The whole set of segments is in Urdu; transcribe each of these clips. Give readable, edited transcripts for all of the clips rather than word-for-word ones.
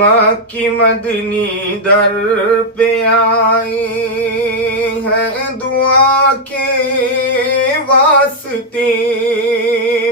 مکی مدنی در پہ آئے ہیں دعا کے واسطے،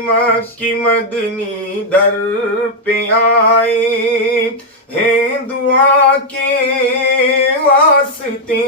مکی مدنی در پہ آئے ہیں دعا کے واسطے،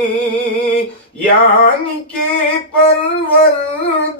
یعنی کہ پروردگارا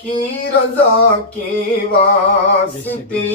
کی رضا کے واسطے،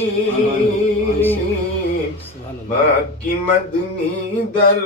مکی مدنی در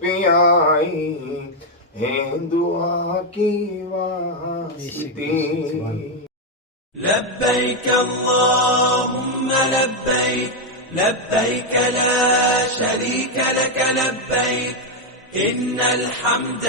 پہ آئے ہیں دعا کے واسطے۔ لبيك اللهم لبيك، لبيك لا شريك لك لبيك، إن الحمد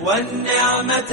والنعمة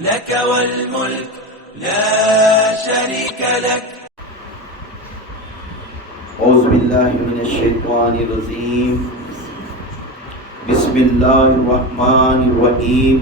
لك والملك لا شريك لك۔ اعوذ باللہ من الشیطان الرجیم، بسم اللہ الرحمن الرحیم،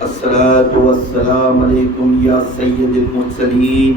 الصلاة والسلام علیکم یا سید المرسلین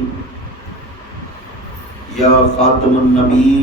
یا خاتم النبی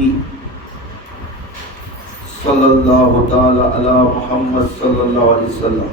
صلی اللہ تعالی علی محمد صلی اللہ علیہ وسلم۔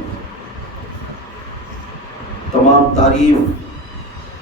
تمام تعریف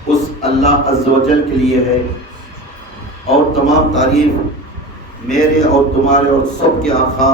اس اللہ عز و جل کے لیے ہے، اور تمام تعریف میرے اور تمہارے اور سب کے آقا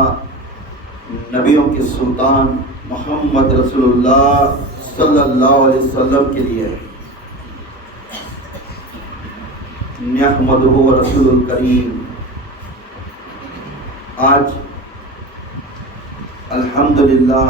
نبیوں کے سلطان محمد رسول اللہ صلی اللہ علیہ وسلم کے لیے ہے۔ نحمدہ رسول الکریم، آج الحمدللہ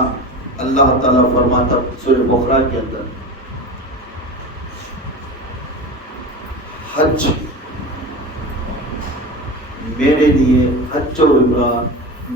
اللہ تعالیٰ فرماتا سورہ بقرہ کے اندر، حج میرے لیے، حج و عمرہ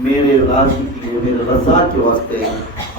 میرے راضی کے لیے، میرے رضا کے واسطے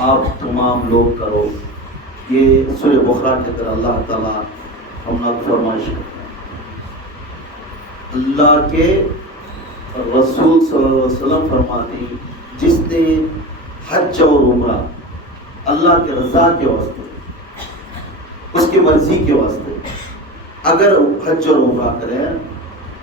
آپ تمام لوگ کرو۔ یہ سورہ بقرہ کے اندر اللہ تعالیٰ ہم نے فرمائش کرتا ہے۔ اللہ کے رسول صلی اللہ علیہ وسلم فرماتے ہیں جس نے حج اور عمرہ اللہ کے رضا کے واسطے، اس کی مرضی کے واسطے اگر حج اور عمرہ کرے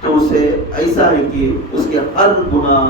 تو اسے ایسا ہے کہ اس کے ہر گناہ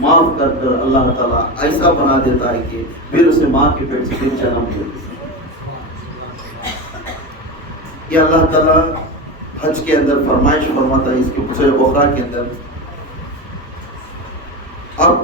معاف کر کر اللہ تعالیٰ ایسا بنا دیتا ہے کہ پھر اسے ماں کے پیٹ سے پھر جنم دیتا ہے۔ یہ اللہ تعالیٰ حج کے اندر فرمائش فرماتا ہے اس کے سورہ بقرہ کے اندر۔ اب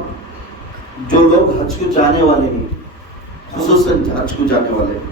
جو لوگ حج کو جانے والے ہیں، خصوصاً حج کو جانے والے ہیں،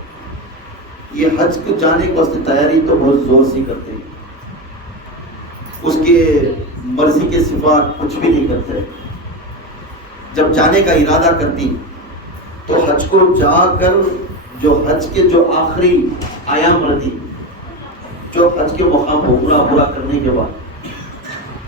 یہ حج کو جانے کے واسطے تیاری تو بہت زور سے کرتے ہیں، اس کے مرضی کے سوا کچھ بھی نہیں کرتے۔ جب جانے کا ارادہ کرتی تو حج کو جا کر جو حج کے جو آخری ایام رہتی، جو حج کے مقام کو پورا کرنے کے بعد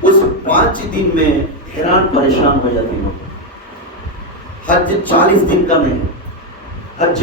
اس 5 دن میں حیران پریشان ہو جاتی ہیں۔ حج 40 دن کا نہیں، حج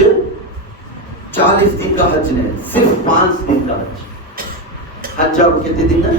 40 دن کا حج نہیں، صرف 5 دن کا حج۔ حج آپ کتنے دن ہے؟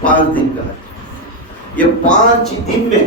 5 دن کا حج۔ یہ 5 دن میں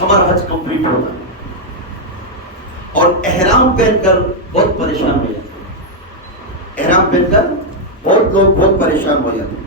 ہمارا حج کمپلیٹ ہوتا ہے، اور احرام پہن کر بہت پریشان ہو جاتے ہیں۔ احرام پہن کر بہت لوگ بہت پریشان ہو جاتے ہیں۔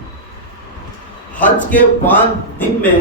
حج کے 5 دن میں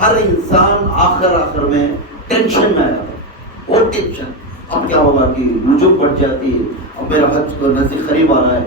ہر انسان آخر میں ٹینشن میں آ جاتا ہے، بہت ٹینشن۔ اب کیا ہوگا کہ رجوع پڑ جاتی ہے، اب میرا حج کو نزدیک قریب آ رہا ہے،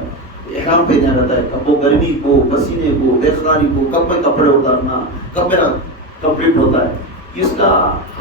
احرام پہنا رہتا ہے، کب وہ گرمی کو، پسینے کو، بےقراری کو، کب میں کپڑے اتارنا، کب میرا کمپلیٹ ہوتا ہے، اس کا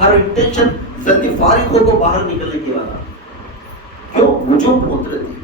ہر انٹینشن جلدی فارغ ہو کو باہر نکلنے کی والا کیوں وجوب ہوت رہتی۔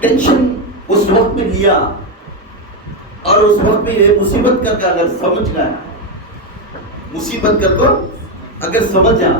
ٹینشن اس وقت میں لیا، اور اس وقت میں یہ مصیبت کر کے اگر سمجھ گیا، مصیبت کر کو اگر سمجھ جا،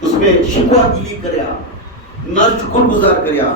اس میں شکوہ گیلی کریا، نہ شکر گزار کریا،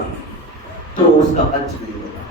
تو اس کا حج نہیں ہوگا،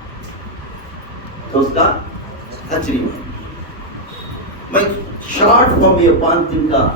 تو اس کا حج نہیں ہوگا۔ میں شارٹ فارم یہ 5 دن کا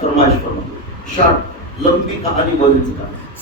فرمائش فرماؤں، شارٹ لمبی کہانی بولنے سے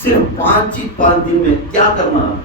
صرف 5 دن میں کیا کرنا ہے۔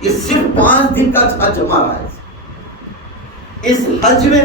یہ صرف 5 دن کا حج ہمارا ہے۔ اس حج میں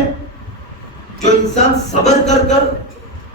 جو انسان صبر کر کر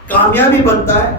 کامیابی بنتا ہے،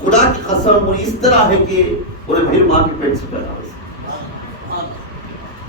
خدا کی قسم وہ اس طرح ہے کہ انہیں پھر ماں کے پیٹ سے پیدا ہو،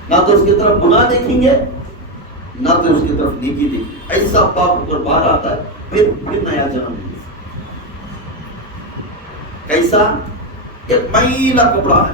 نہ تو اس کی طرف گناہ دیکھیں گے نہ تو اس کی طرف نیکی دیکھی، ایسا پاک ہو کر باہر آتا ہے، پھر نیا جنم ہے۔ کیسا؟ ایک میلا کپڑا ہے،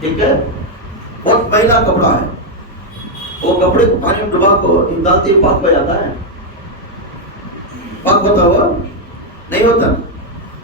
ٹھیک ہے، بہت میلا کپڑا ہے، وہ کپڑے کو پانی میں ڈبا کو ڈالتے ہی پاک ہو جاتا ہے؟ پاک ہوتا ہوا نہیں ہوتا۔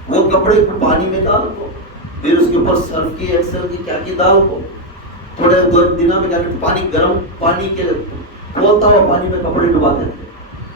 وہ کپڑے کو پانی میں ڈال کو، پھر اس کے اوپر سرف کی ایکسل کی کیا کی ڈال کو، تھوڑے دو دنوں میں کیا کرتے، پانی گرم پانی کے کھولتا ہوا پانی میں کپڑے ڈبا دیتے،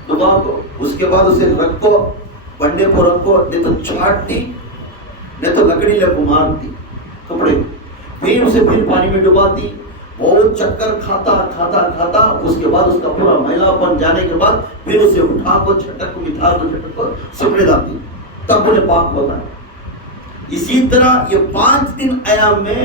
ڈبا کو اس کے بعد اسے رکھو، بنڈے کو رکھو، نہیں تو چھاٹ دی، نہیں تو لکڑی لے کو مار دی کپڑے کو، پھر اسے پھر پانی میں ڈبا دی، بہت چکر کھاتا کھاتا کھاتا، اس کے بعد اس کا پورا میلا بن جانے کے بعد پھر اسے اٹھا کو چھٹک کو مٹھا کو چھٹک کو سکڑے ڈالتی، تب انہیں پاک ہوتا ہے۔ اسی طرح یہ 5 دن ایام میں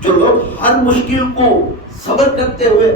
جو لوگ ہر مشکل کو صبر کرتے ہوئے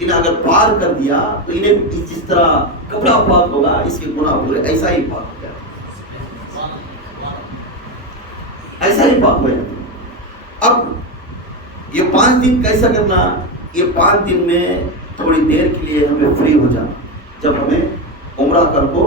انہیں اگر پار کر دیا تو انہیں بھی جس طرح کپڑا پاک ہوگا اس کے گناہ پورے ایسا ہی پاک ہو جائے، ایسا ہی پاک ہو جائے۔ اب یہ 5 دن کیسا کرنا؟ یہ 5 دن میں تھوڑی دیر کے لیے ہمیں فری ہو جانا، جب ہمیں عمرہ کر کو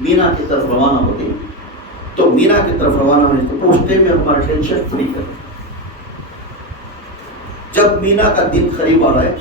مینا کی طرف روانہ ہوتے ہیں تو مینا کی طرف روانہ ہونے تو اس ٹائم میں ہمارا ٹینشن فری کریں۔ جب مینا کا دن قریب آ رہا ہے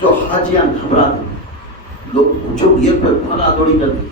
تو حاجیاں گھبراتے ہیں، لوگ جو یہ پر بھاگا دوڑی کرتے ہیں،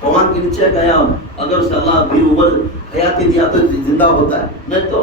پوان کے نیچے گیا، اگر اس اللہ پھر اوپر حیاتی دیا تو زندہ ہوتا ہے، نہیں تو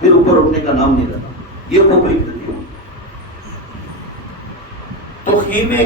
پھر اوپر اٹھنے کا نام نہیں لیتا، یہ کھوپڑی کرتی ہے۔ تو خیمے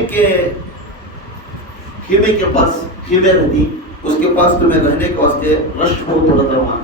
کے پاس خیمے رہتی، اس کے پاس تمہیں رہنے کے واسطے رش بہت ہوتا تھا وہاں۔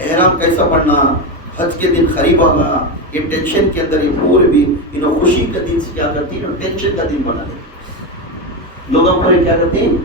احرام کیسا پڑھنا، حج کے دن قریب آگا، یہ ٹینشن کے اندر یہ پورے بھی انہوں خوشی کا دن سے کیا کرتی ہیں، ٹینشن کا دن بنا دیں، لوگوں پر کیا کرتے ہیں،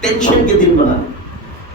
ٹینشن کے دن بنا دیں۔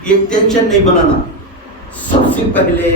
یہ ٹینشن نہیں بنانا، سب سے پہلے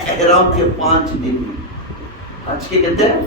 احرام کے 5 دن، حج کے کہتے ہیں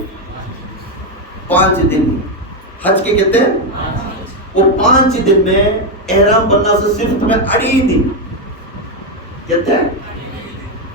5 دن، حج کے کہتے ہیں وہ 5 دن میں احرام بننا سے صرف تمہیں 8 دن کہتے ہیں،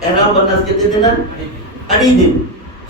احرام بننا سے کہتے دن ہے 8 دن۔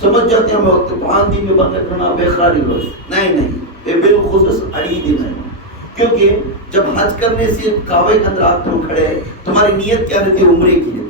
سمجھ جاتے ہیں ہم وقت 5 دن میں بندہ کرنا بے قراری روز، نہیں، یہ بالخصوص 8 دن ہے، کیونکہ جب حج کرنے سے کعبے کے اندر آپ تم کھڑے، تمہاری نیت کیا رہتی ہے، عمرے کی لیے،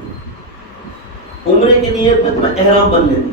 عمرے کی نیت میں تمہیں احرام بن لیتی،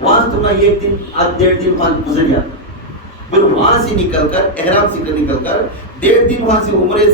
وہاں سے تمہیں 1 دن 1.5 دن 5 گزر جاتا، پھر وہاں سے نکل کر احرام سے نکل کر 1.5 دن وہاں سے عمرے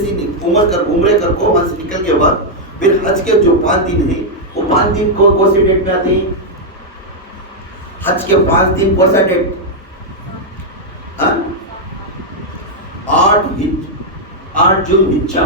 کر کو وہاں سے نکل کے بعد پھر حج کے جو 5 دن ہیں وہ 5 دن کون سی ڈیٹ میں آتے ہیں، حج کے 5 دن کون سا ڈیٹ، 8 ذوالحجہ،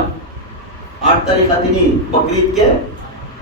8 تاریخ آتی نہیں، بقرعید کے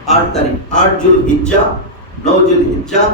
8 تاریخ، 8 ذوالحجہ، 9 ذوالحجہ،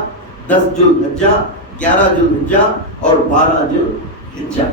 10 ذوالحجہ، 11 ذوالحجہ اور 12 ذوالحجہ،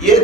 یہ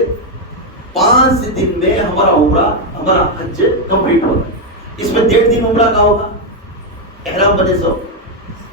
5 دن میں ہمارا عمرہ ہمارا حج کمپلیٹ ہوگا۔ اس میں 1.5 دن عمرہ کا ہوگا، احرام بنے سو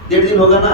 1.5 دن ہوگا نا،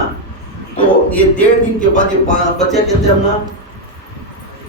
تو یہ 1.5 دن کے بعد یہ بچے کہتے ہیں ہم نا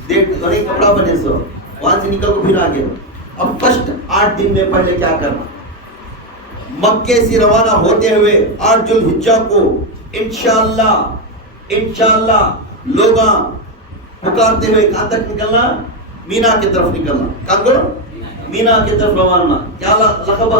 1.5 کپڑا بنے سو، وہاں سے نکل کو پھر آگے۔ اب فرسٹ 8 دن میں پہلے کیا کرنا، مکے سے روانہ ہوتے ہوئے 8 ذوالحجہ کو انشاءاللہ لوگاں پکارتے ہوئے کہاں تک نکلنا، مینا کی طرف نکلنا، کہاں کو مینا کی طرف روانہ، کیا لقب،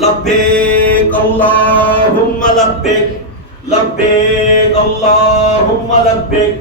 لبیک اللہم لبیک، لبیک اللہم لبیک،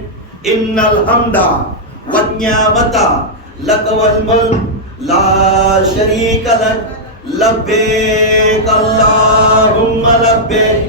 ان الحمد والنعمت لک والملک لا شریک لک، لبیک اللہم لبیک،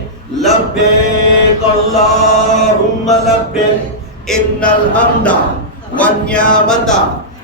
لبیک اللہم لبیک، ان الحمد والنعمت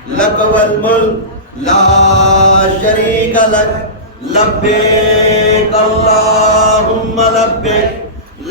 لک والملک لا شریک لک، لبیک اللہم لبیک،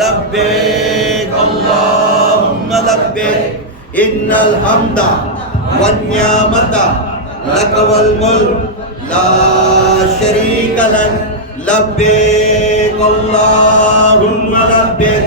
لبیک اللہم لبیک، ان الحمد والنعمت لک والملک لا شریک لک، لبیک اللہم لبیک،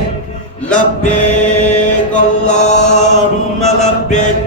لبیک اللہم لبیک،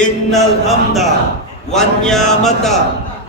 ان الحمد والنعمت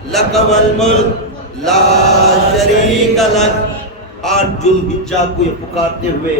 لک والملک لا شریک لک۔ 8 ذوالحجہ کو یہ پکارتے ہوئے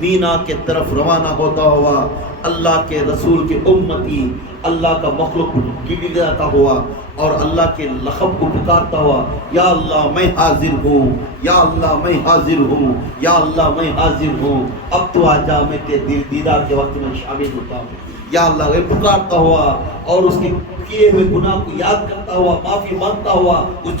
مینا کے طرف روانہ ہوتا ہوا اللہ کے رسول کے امتی اللہ کا مخلوق گڑگڑاتا ہوا اور اللہ کے لقب کو پکارتا ہوا، یا اللہ میں حاضر ہوں، یا اللہ میں حاضر ہوں، یا اللہ میں حاضر ہوں، اب تو آجا میں تیرے دیدار کے وقت میں شامل ہوتا ہوں، یا اللہ یہ پکارتا ہوا اور اس کے کیے ہوئے گناہ کو یاد کرتا ہوا، معافی مانگتا ہوا اس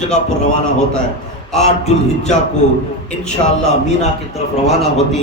جگہ پر روانہ ہوتا ہے۔ 8 ذو الحجہ کو انشاءاللہ مینا کی طرف روانہ ہوتی،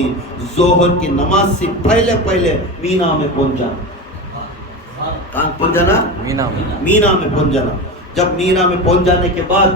ظہر کی نماز سے پہلے مینا میں پہنچ جانا۔ کہاں پہنچ جانا؟ مینا میں پہنچ جانا۔ جب مینا میں پہنچ جانے کے بعد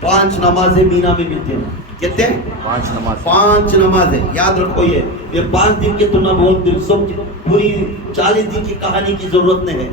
5 نمازیں مینا میں ملتی ہیں۔ کہتے ہیں 5 نمازیں، یاد رکھو یہ 5 دن کے تو نہ بہت دن، سب پوری 40 دن کی کہانی کی ضرورت نہیں ہے،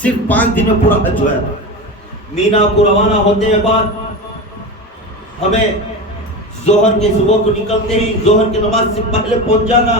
صرف 5 دن میں پورا حج ہوا ہے۔ مینا کو روانہ ہوتے ہیں بعد ہمیں ظہر کے صبح کو نکلتے ہی ظہر کی نماز سے پہلے پہنچ جانا۔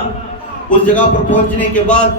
اس جگہ پر پہنچنے کے بعد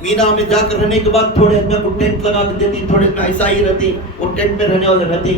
مینا میں جا کر رہنے کے بعد تھوڑے میں کو ٹینٹ لگا کے دیتی، تھوڑے میں ایسا ہی رہتی، وہ ٹینٹ میں رہنے والے رہتی۔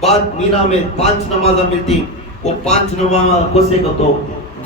بعد مینا میں 5 نمازیں ملتی، وہ 5 نماز کوسے کا تو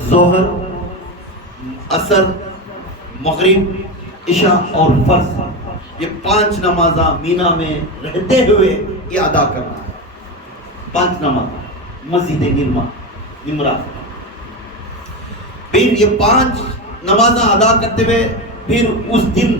ظہر، عصر، مغرب، عشاء اور فرض، یہ 5 نمازاں مینا میں رہتے ہوئے یہ ادا کرنا ہے۔ 5 نماز مسجد نمرہ، پھر یہ 5 نمازاں ادا کرتے ہوئے پھر اس دن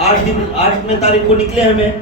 8 تاریخ کو نکلے ہمیں،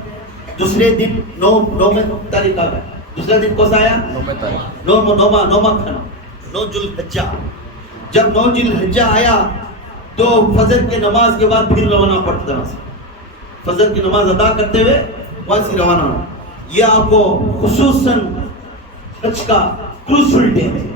دوسرے دن 9 تاریخ آ گئے، دوسرا دن کون سا آیا؟ 9 ذو الحجہ۔ جب 9 ذو الحجہ آیا تو فجر کے نماز کے بعد پھر روانہ پڑتا تھا، فجر کی نماز ادا کرتے ہوئے وہاں سے روانہ ہونا۔ یہ آپ کو خصوصاً حج کا کروشل ڈے ہے،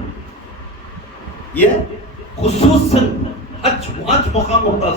یہ خصوصاً حج مقام ہوتا ہے۔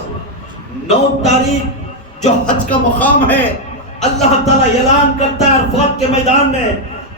9 تاریخ جو حج کا مقام ہے، اللہ تعالیٰ اعلان کرتا ہے عرفات کے میدان میں،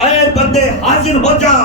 اے بندے حاضر ہو جا،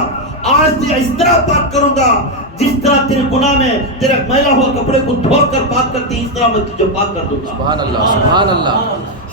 آج تجھے اس طرح پاک کروں گا جس طرح تیرے گناہ میں تیرے میلا ہوا کپڑے کو دھو کر پاک کرتی، اس طرح میں تجھے پاک کر دوں گا۔ سبحان اللہ، سبحان اللہ۔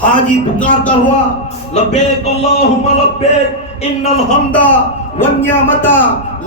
حاجی پکارتا ہوا لبیک اللہم لبیک ان الحمد والنعمت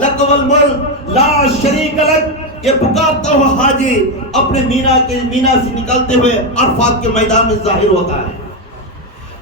لک والملک لا شریک لک، یہ پکارتا ہوا حاجی اپنے مینا سے نکلتے ہوئے عرفات کے میدان میں ظاہر ہوتا ہے۔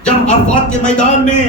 جب عرفات کے میدان میں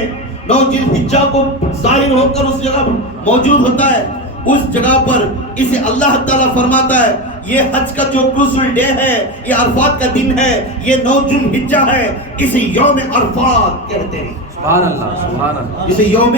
9 ذو الحجہ کو ظاہر ہو کر اس جگہ موجود ہوتا ہے، اس جگہ پر اسے اللہ تعالیٰ فرماتا ہے یہ حج کا جو کروشل ڈے ہے، یہ عرفات کا دن ہے، یہ 9 ذو الحجہ ہے، اسے یوم عرفات کہتے ہیں۔ سبحان اللہ، سبحان اللہ۔ اسے یوم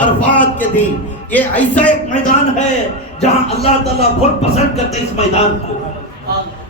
عرفات کے دن، یہ ایسا ایک میدان ہے جہاں اللہ تعالیٰ بہت پسند کرتے ہیں اس میدان کو۔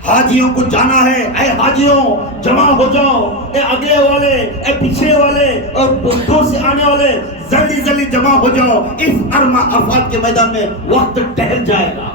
حاجیوں کو جانا ہے، اے حاجیوں جمع ہو جاؤ، اے اگلے والے، اے پیچھے والے اور دور سے آنے والے جلدی جمع ہو جاؤ، اس عرفات کے میدان میں وقت ٹہل جائے گا۔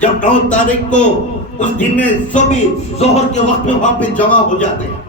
جب 9 تاریخ کو اس دن میں سبھی ظہر کے وقت میں وہاں پہ جمع ہو جاتے ہیں۔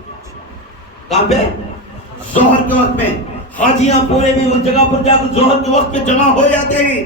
کہاں پہ؟ ظہر کے وقت میں حاجیاں پورے بھی اس جگہ پر جا کر ظہر کے وقت میں جمع ہو جاتے ہیں۔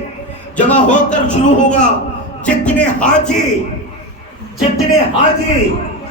جمع ہو کر شروع ہوگا، جتنے حاجی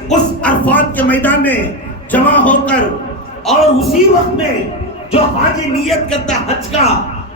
اس عرفات کے میدان میں جمع ہو کر، اور اسی وقت میں جو حاجی نیت کرتا حج کا،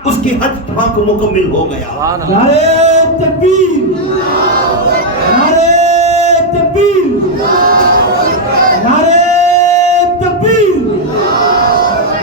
اس کی حج تمام کو مکمل ہو گیا۔ نعرہ تکبیر، نعرہ تکبیر، نعرہ تکبیر،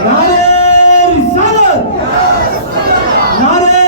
نعرہ رسالت، نعرہ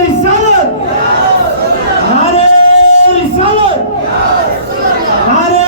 رسالت، نعرہ رسالت، نعرہ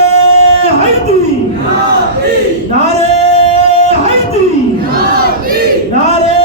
حیدری، نعرہ حیدری، نعرہ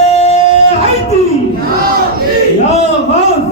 حیدری، یا غوث،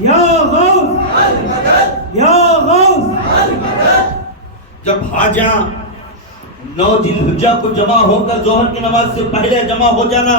یا غوث، یا غوث۔ جب حاجیاں 9 ذو الحجہ کو جمع ہو کر ظہر کی نماز سے پہلے جمع ہو جانا،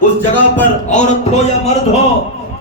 اس جگہ پر عورت ہو یا مرد ہو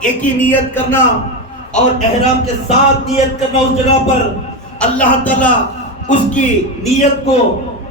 ایک ہی نیت کرنا اور احرام کے ساتھ نیت کرنا۔ اس جگہ پر اللہ تعالیٰ اس کی نیت کو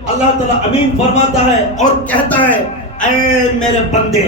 اللہ تعالیٰ امین فرماتا ہے اور کہتا ہے اے میرے بندے،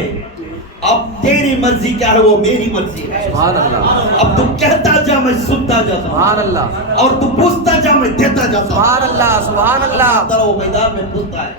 اب تیری مرضی کیا ہے وہ میری مرضی ہے۔ سبحان اللہ، اب تو کہتا جا میں سنتا جاتا ہوں، سبحان اللہ، اور تو پوچھتا جا میں دیتا جاتا ہوں۔ سبحان اللہ، سبحان اللہ۔ اللہ تعالیٰ وہ میدان میں پوچھتا ہے۔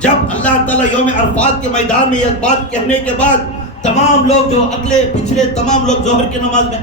جب اللہ تعالیٰ یوم عرفات کے میدان میں یہ بات کہنے کے بعد تمام لوگ جو اگلے پچھلے تمام لوگ ظہر کی نماز میں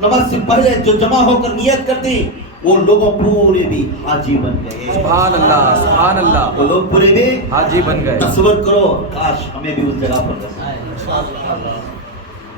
نماز سے پہلے جو جمع ہو کر نیت کرتے ہیں وہ لوگوں پورے بھی حاجی بن گئے. سبحان اللہ سبحان اللہ. وہ لوگ پورے بھی حاجی بن گئے. تصور کرو کاش ہمیں بھی اس جگہ پر رسنا.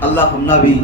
اللہ ہم نہ بھی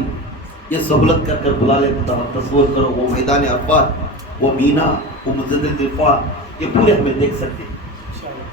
یہ سہولت کر کر بلا لیتا. تصور کرو وہ میدان عرفات، وہ مینا، وہ مسجد الدفاع، یہ پورے ہمیں دیکھ سکتے ہیں.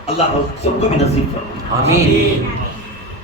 اللہ سب کو بھی نصیب فرمائے. آمین.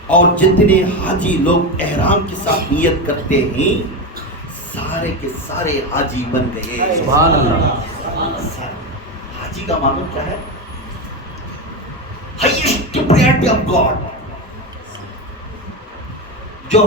اور جتنے حاجی لوگ احرام کے ساتھ نیت کرتے ہیں سارے کے سارے حاجی بن گئے. سبحان اللہ. حاجی کا معنی کیا ہے؟ Highest priority of God. جو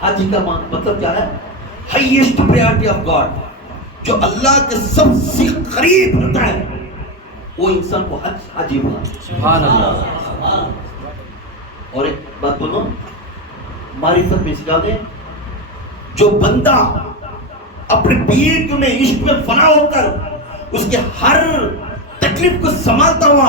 حاجی کا مطلب کیا ہے؟ Highest priority of God. جو اللہ کے سب سے قریب ہوتا ہے وہ انسان کو حاجی بنا. سبحان اللہ. اور ایک بات بولو، معرفت میں سکھا دیں، جو بندہ اپنے پیر میں عشق میں فنا ہو کر اس کے ہر تکلیف کو سنبھالتا ہوا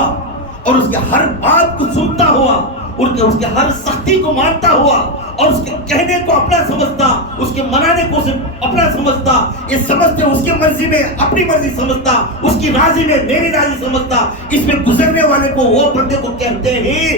اور اس کے ہر بات کو سنتا ہوا اور اس کے ہر سختی کو مانتا ہوا اور اس کے کہنے کو اپنا سمجھتا، اس کے منانے کو اپنا سمجھتا، یہ سمجھتے اس کی مرضی میں اپنی مرضی سمجھتا، اس کی راضی میں میری راضی سمجھتا، اس میں گزرنے والے کو وہ بندے کو کہتے ہیں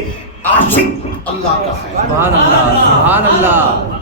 عاشق اللہ کا ہے. سبحان اللہ سبحان اللہ.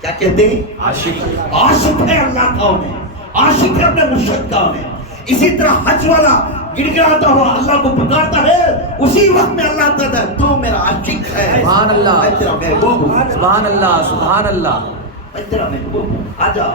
کیا کہتے ہیں؟ عاشق. عاشق ہے اللہ کا انہیں، عاشق ہے اپنے مرشد کا انہیں. اسی طرح حج والا گڑ گڑاتا ہوا اللہ کو پکارتا ہے، اسی وقت میں اللہ کہتا ہے تو میرا عاشق ہے. سبحان اللہ. میں تیرا محبوب ہوں. سبحان اللہ سبحان اللہ. میں تیرا محبوب ہوں. آجا.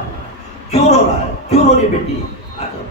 کیوں رو رہا ہے؟ کیوں رو رہی بیٹی؟ آجا.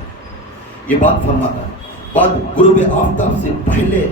یہ بات فرماتا ہے بعد غروب آفتاب سے پہلے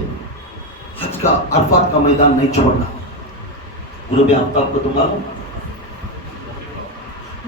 حج کا عرفات کا میدان نہیں چھوڑنا. غروب آفتاب کو تم معلوم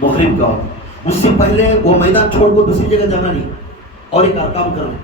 مغرب کا، اس سے پہلے وہ میدان چھوڑ کو دوسری جگہ جانا نہیں اور ایک کام کرنا.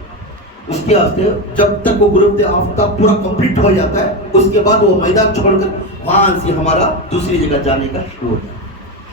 اس کے واسطے جب تک وہ غروب آفتاب پورا کمپلیٹ ہو جاتا ہے اس کے بعد وہ میدان چھوڑ کر وہاں سے ہمارا دوسری جگہ جانے کا شروع ہوتا ہے.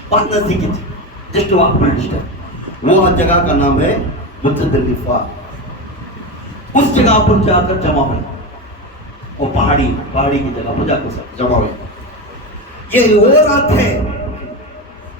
بہت نزدیک ہے، جسٹ واکبل ڈسٹینس. وہ جگہ کا نام ہے مسجد الدفاع. اس جگہ پر جا کر جمع ہوئے، وہ پہاڑی کی جگہ پر جا کر جمع ہوئے. یہ وہ رات ہے،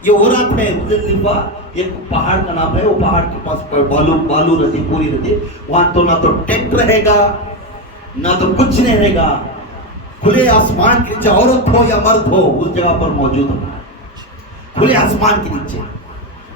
یہ وہ رات ہے مسجد الدفاع. ایک پہاڑ کا نام ہے، وہ پہاڑ کے پاس بالو ندی، پوری ندی. وہاں تو نہ تو ٹینٹ رہے گا نہ تو کچھ نہیں رہے گا. کھلے آسمان کے نیچے عورت ہو یا مرد ہو اس جگہ پر موجود ہو. کھلے آسمان کے نیچے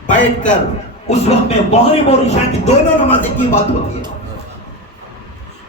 بیٹھ کر اس وقت میں مغرب اور عشاء کی دونوں نمازیں کی بات ہوتی ہے.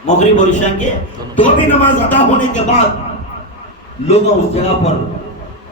مغرب اور عشاء کے دو بھی نماز ادا ہونے کے بعد لوگوں اس جگہ پر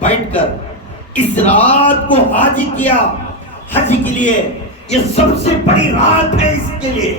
بیٹھ کر اس رات کو حاجی کیا. حج کے لیے یہ سب سے بڑی رات ہے. اس کے لیے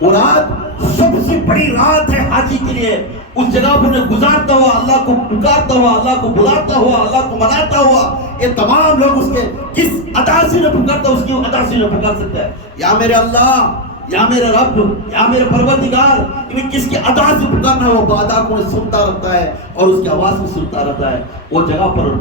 وہ رات سب سے بڑی رات ہے حاجی کے لیے. اس جگہ پر گزارتا ہوا، اللہ کو پکارتا ہوا، اللہ کو بلاتا ہوا، اللہ کو مناتا ہوا. یہ تمام لوگ اس کے کس ادا سے نہ پکارتا اس کی ادا سے نہ پکار سکتا ہے. یا میرے اللہ، یا میرے رب، یا میرے پروردگار، انہیں کس کی ادا سے پکارنا ہے وہ ادا کو سنتا رہتا ہے اور اس کی آواز کو سنتا رہتا ہے. وہ جگہ پر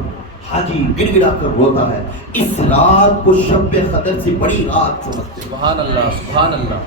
حاجی گڑ گڑا کر روتا ہے. اس رات کو شب قدر سے بڑی رات سمجھتے ہیں. سبحان اللہ سبحان اللہ.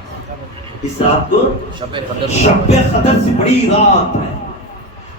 اس رات کو شب قدر شب قدر سے بڑی رات ہے.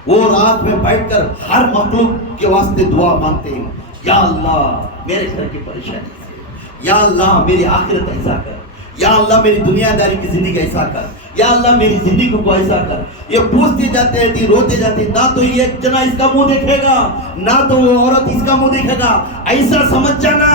وہ رات میں بیٹھ کر ہر مخلوق کے واسطے دعا مانگتے ہیں. یا اللہ میرے گھر کی پریشانی سے، یا اللہ میری آخرت ایسا کر، یا اللہ میری دنیا داری کی زندگی ایسا کر، یا اللہ میری زندگی کو ایسا کر. یہ پوچھتے جاتے ہیں، روتے جاتے ہیں. نہ تو یہ جنا اس کا منہ دیکھے گا نہ تو وہ عورت اس کا منہ دیکھے گا. ایسا سمجھ جانا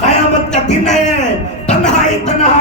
قیامت کا دن ہے، تنہا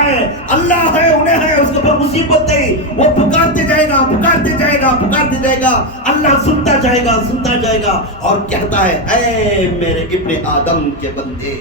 ہے، اللہ ہے، انہیں ہے، اس کے اوپر مصیبت ہے. وہ پکارتے جائے گا، پکارتے جائے گا، پکارتے جائے گا. اللہ سنتا جائے گا، سنتا جائے گا اور کہتا ہے اے میرے ابن آدم کے بندے،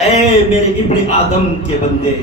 اے میرے ابن آدم کے بندے،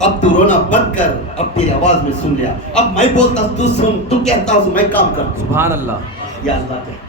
اب تو رونا بند کر. اب تیری آواز میں سن لیا. اب میں بولتا ہوں تو سن، تو کہتا ہوں میں کام کرتا ہوں. سبحان اللہ. یا اللہ کہتا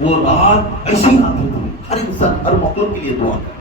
وہ رات ایسی رات ہوتی ہے. ہر انسان ہر مخلوق کے لیے دعا کرنا،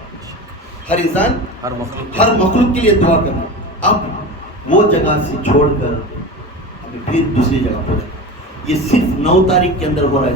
ہر انسان ہر مخلوق کے لیے دعا کرنا. اب وہ جگہ سے چھوڑ کر ہمیں پھر دوسری جگہ پر جانا. یہ صرف 9 تاریخ کے اندر ہو رہا ہے.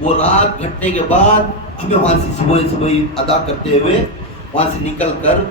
وہ رات گھٹنے کے بعد ہمیں وہاں سے صبح ادا کرتے ہوئے وہاں سے نکل کر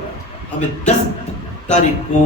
ہمیں 10 تاریخ کو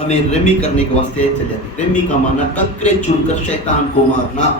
ہمیں رمی کرنے کے واسطے چلے جاتے. رمی کا معنی کنکرے چن کر شیطان کو مارنا.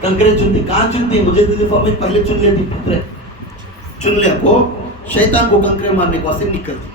کنکرے چنتے کہاں چنتے ہیں؟ مجھے دفعہ میں پہلے چن لیتی پتھرے چن لے کو شیطان کو کنکرے مارنے کے واسطے نکلتی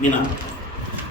مینا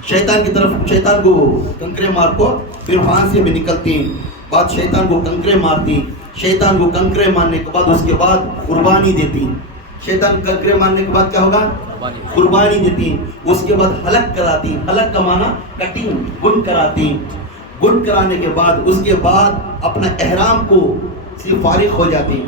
شیطان کی طرف. شیطان کو کنکرے مار کو پھر وہاں سے بھی نکلتی ہیں. بعد شیطان کو کنکرے مارتی. شیطان کو کنکرے مارنے کے بعد اس کے بعد قربانی دیتی. شیطان کنکرے مارنے کے بعد کیا ہوگا؟ قربانی دیتی. اس کے بعد حلق کراتی. حلق کا معنی کٹنگ گن کراتی. گن کرانے کے بعد اس کے بعد اپنا احرام کو سے فارغ ہو جاتی.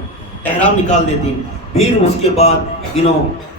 احرام نکال دیتی. پھر اس کے بعد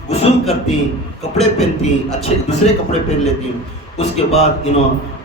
غسل کرتی, کپڑے پہنتی, اچھے دوسرے کپڑے پہن لیتی. اس کے بعد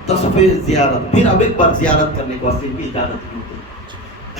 تصفیہ زیارت, پھر اب ایک بار زیارت کرنے کے واسطے بھی اجازت ملتی.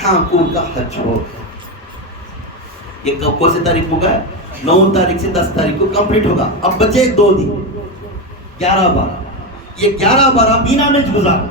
ہاں ان کا حج ہو. یہ کون سی تاریخ ہوگا؟ 9 تاریخ سے 10 تاریخ کو کمپلیٹ ہوگا. اب بچے 2 دن 11-12. یہ 11-12 مینا میں گزار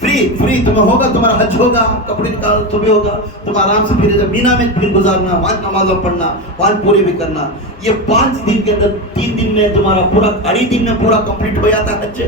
فری تمہیں ہوگا. تمہارا حج ہوگا, کپڑے نکال صبح ہوگا, تم آرام سے پھر مینا میں پھر گزارنا, وہاں نماز پڑھنا, وہاں پورے بھی کرنا. یہ 5 دن کے اندر 3 دن میں تمہارا پورا 2.5 دن میں پورا کمپلیٹ ہو جاتا ہے حج.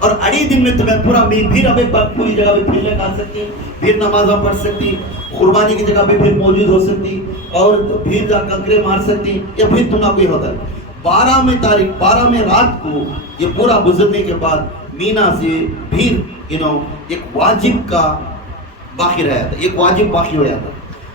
اور 2.5 دن میں تمہیں پورا پھر اب ایک بار پوری جگہ پہ پھرنے کا سکتی, پھر نماز پڑھ سکتی, قربانی کی جگہ پہ پھر موجود ہو سکتی, اور پھر جا کنکرے مار سکتی, یا پھر تمہارا کوئی ہوتا ہے. 12 میں رات کو یہ پورا گزرنے کے بعد مینا سے پھر ایک واجب کا باقی رہ جاتا. ایک واجب باقی ہو جاتا.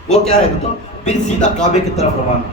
وہ کیا ہے تو پھر سیدھا کعبے کی طرف روانہ.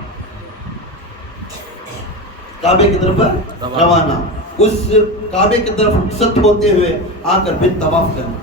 کعبے کی طرف روانہ. اس کعبے کی طرف رخصت ہوتے ہوئے آ کر پھر طواف کرنا.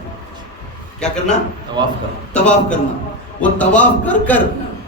کیا کرنا؟ طواف کرنا. وہ طواف کر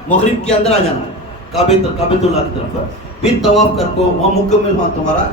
مغرب کے اندر آ جانا کعبہ اللہ کی طرف. پھر طواف کر کو وہاں مکمل وہاں تمہارا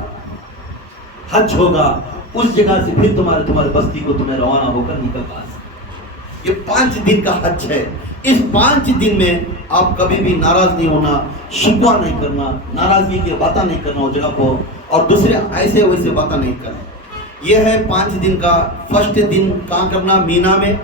حج ہوگا. اس جگہ سے پھر تمہارے بستی کو تمہیں روانہ ہو کر نکل پا. یہ 5 دن کا حج ہے. اس 5 دن میں آپ کبھی بھی ناراض نہیں ہونا, شکوہ نہیں کرنا, ناراضگی کی باتیں نہیں کرنا اس جگہ کو, اور دوسرے ایسے ویسے باتیں نہیں کرنا. یہ ہے 5 دن کا. فرسٹ دن کہاں کرنا؟ مینا میں.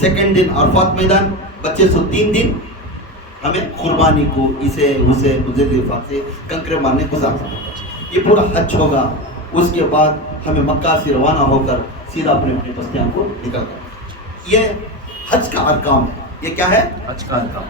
سیکنڈ دن عرفات میدان. بچے سے 3 دن ہمیں قربانی کو اسے سے کنکرے مارنے گزارنا. یہ پورا حج ہوگا. اس کے بعد ہمیں مکہ سے روانہ ہو کر سیدھا اپنے بستیاں کو نکلنا. یہ حج کا ارکان ہے. یہ کیا ہے؟ حج کا ارکان.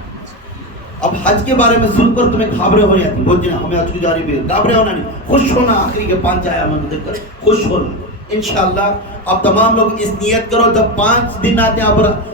اب حج کے بارے میں سن کر تمہیں گھبرے ہو جاتی. بول جی ہمیں حج کی جاری بھی گھبرے ہونا نہیں, خوش ہونا. آخری کے 5 آیا میں دیکھ کر خوش ہونا انشاءاللہ. اب تمام لوگ اس نیت کرو جب 5 دن آتے ہیں,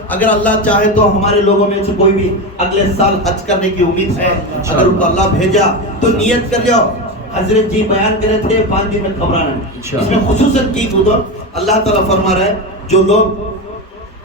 اگر اللہ چاہے تو ہمارے لوگوں میں سے کوئی بھی اگلے سال حج کرنے کی امید ہے, اگر ان کو اللہ بھیجا تو نیت کر لو. حضرت جی بیان کرے تھے 5 دن میں گھبرانا. اس میں خصوصاً کی تو اللہ تعالیٰ فرما رہا ہے جو لوگ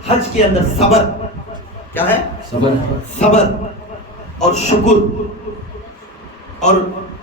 حج کے اندر صبر, کیا ہے؟ صبر اور شکر اور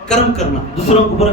کرم کرنا. دوسروں کو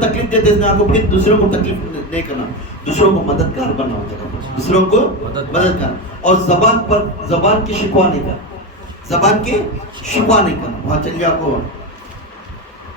تکلیف دیتے ہیں آپ کو, پھر دوسروں کو تکلیف نہیں کرنا. دوسروں کو مددگار بننا ہو جگہ, دوسروں کو مدد کرنا. اور زبان کی شکوہ نہیں کرنا. زبان کی شکوہ نہیں کرنا. وہاں چلیے آپ کو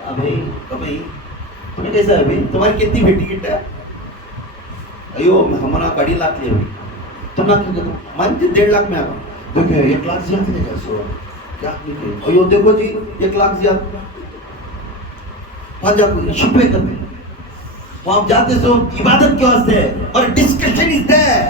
ابھی تمہیں کیسا ہے ابھی تمہاری کتنی بھی ٹکٹ ہے؟ ایو ہمارا 2.5 لاکھ لے. تم نہ مانتے 1.5 لاکھ میں آ رہا. دیکھیں 1 لاکھ زیادہ نہیں کر سو کیا. ایو دیکھو جی 1 لاکھ زیادہ وہاں جا کو شپے کرتے ہیں. وہاں جاتے سو عبادت کے واسطے ہے, اور ڈسکشن از دیر.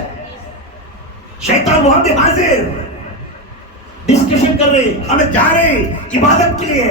شیطان وہاں پہ حاضر ڈسکشن کر رہے, ہمیں جا رہے عبادت کے لیے,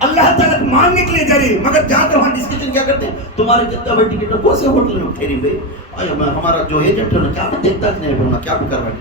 اللہ تعالیٰ کو ماننے کے لیے جا رہے, مگر جا کر وہاں ڈسکشن کیا کرتے ہیں؟ تمہارے کتنا بڑی ٹکٹ ہے, کون سے ہوٹل میں ٹھہری بھائی, ہمارا جو ایجنٹ ہے نا کیا دیکھتا ہے نہیں بولنا کیا بھی کر رہا ہے.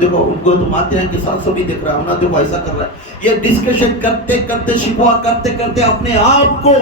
دیکھو ان کو تم آتے ہیں کہ ساتھ سبھی دیکھ رہا ہے, ہمارا دیکھو ایسا کر رہا ہے. یہ ڈسکشن کرتے کرتے شکوہ کرتے کرتے اپنے آپ کو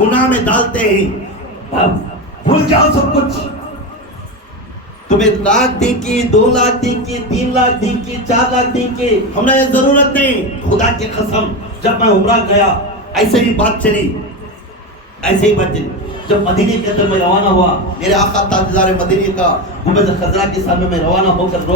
گناہ میں ڈالتے ہی بھول جاؤ سب کچھ. تمہیں 1 لاکھ دیں کی, 2 لاکھ دیں کی, 3 لاکھ دیں کی, 4 لاکھ دیں کی, ہمیں یہ ضرورت نہیں. خدا کی قسم جب میں عمرہ گیا ایسے ہی بات چلی. جب مدینے کے اندر میں روانہ ہوا, میرے آقا تاجدار مدینے کا گنبد خضرا کے سامنے میں روانہ ہو کر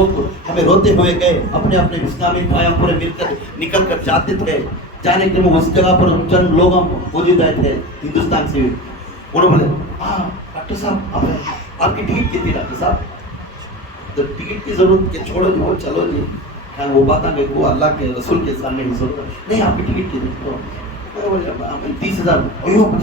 ہمیں روتے ہوئے گئے. اپنے اپنے اسلامی بھائیوں پورے مل کر نکل کر جاتے تھے. جانے کے لیے اس جگہ پر چند لوگ موجود آئے تھے ہندوستان سے. انہوں نے بولے ڈاکٹر صاحب آپ کی ٹکٹ کتنی؟ ڈاکٹر صاحب تو ٹکٹ کی ضرورت کہ چھوڑو جو چلو جی, وہ بات آ گئی وہ اللہ کے رسول کے سامنے کی ضرورت نہیں. آپ کی ٹکٹ کتنی؟ 30,000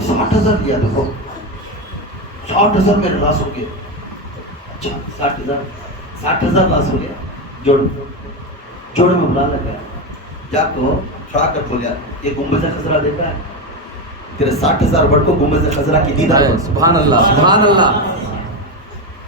60,000 دیا دیکھو 60,000 میرے لاس ہو گئے. اچھا 60,000 لاس ہو گیا. جوڑے میں بلا لگا کیا کو کھڑا کر بولیا یہ گنبد خضرا دیکھا ہے تیرے 60,000 بڑھ کو گنبد خضرا کی دیدار. سبحان اللہ سبحان اللہ.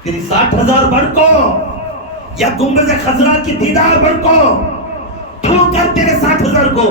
تیری 60,000 بڑھ کو یا گنبد خضرا کی دیدار بڑھ کو تو کر تیرے 60,000 کو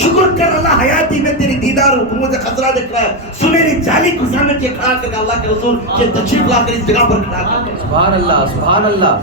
شکر کر اللہ حیاتی میں تیری دیدار گنبد خضرا دیکھ رہا ہے. سنہری جالی کو سامنے کے کھڑا کر کے اللہ کے رسول کے تشریف لا کر اس جگہ پر کھڑا کر کے سبحان اللہ سبحان اللہ.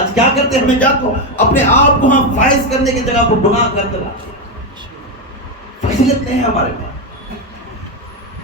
آج کیا کرتے ہیں ہمیں جا کو اپنے آپ کو ہم فائز کرنے کی جگہ پر گناہ کرتے ہیں. فضیلت نہیں ہے ہمارے میں.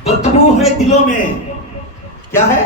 بدبو ہے دلوں میں. کیا ہے؟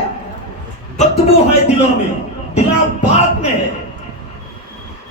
بدبو ہے دلوں میں. دلوں پاک میں ہے.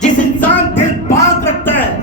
جس انسان دل پاک رکھتا ہے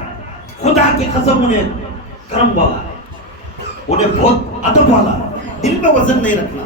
خدا کی قسم انہیں کرم والا ہے, انہیں بہت ادب والا ہے. دل میں وزن نہیں رکھنا,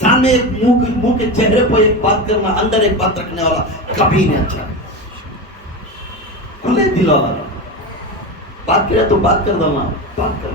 سامنے ایک منہ کے چہرے پر ایک بات کرنا, اندر ایک بات رکھنے والا کبھی نہیں اچھا. کھلے دل والا بات کرے تو بات کر دو نا, بات کر.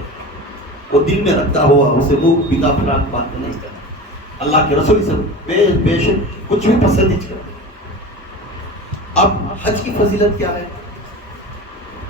وہ دل میں رکھتا ہوا اسے منہ بگا پھراک بات نہیں کرتا. اللہ کے رسول سے بے شک کچھ بھی پسند نہیں کرتا. اب حج کی فضیلت کیا ہے؟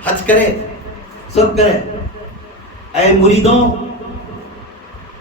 حج کرے سب کرے. اے مریدوں,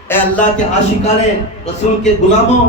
اے اللہ کے عاشقان رسول کے غلاموں,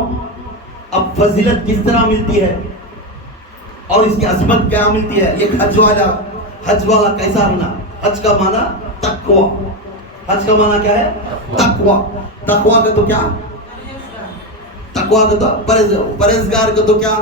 اب فضیلت کس طرح ملتی ہے اور اس کی عظمت کیا ملتی ہے؟ یہ حج والا کیسا ہونا؟ حج کا معنی تقوی. حج کا معنی کیا ہے؟ تقوی. تقوی کا تو کیا؟ تقوی کا تو پرہیزگار کا تو کیا؟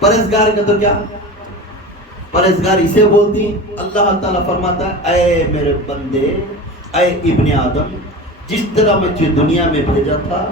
پرہیزگار کا تو کیا؟ پرہیزگار اسے بولتی ہیں. اللہ تعالیٰ فرماتا ہے اے میرے بندے, اے ابن آدم, جس طرح میں تجھے دنیا میں بھیجا تھا,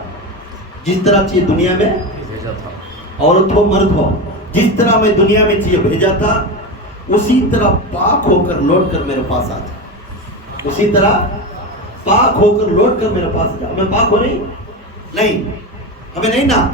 جس طرح تجھے دنیا میں بھیجا تھا, عورت ہو مرد ہو, جس طرح میں دنیا میں تجھے بھیجا تھا اسی طرح پاک ہو کر لوٹ کر میرے پاس آ جا. اسی طرح پاک ہو کر لوٹ کر میرے پاس جا. ہمیں پاک ہو نہیں ہمیں نہیں نا.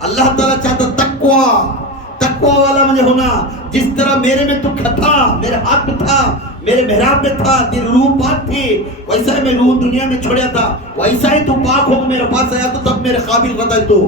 اللہ تعالیٰ چاہتا تقوی والا مجھے ہونا. جس طرح میرے میں تو تھا, میرے ہاتھ میں تھا, میرے محراب میں تھا, تیری روح پاک تھی, ویسا ہی میں روح دنیا میں چھوڑیا تھا, ویسا ہی تو پاک ہو میرے پاس آیا تو تب میرے قابل رہتا ہے. تو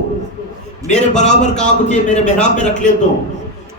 میرے برابر کا تجھے میرے محراب میں رکھ لے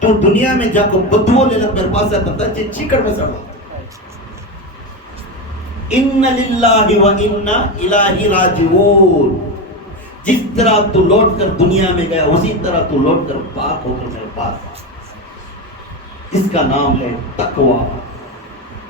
تو دنیا میں جا کو بدبو لے لگ میرے پاس آتا تھا چیکڑ میں سڑا. ان للہ و انا الیہ راجعون. جس طرح تو لوٹ کر دنیا میں گیا اسی طرح تو لوٹ کر پاک ہو کر میرے پاس. اس کا نام ہے تقوی.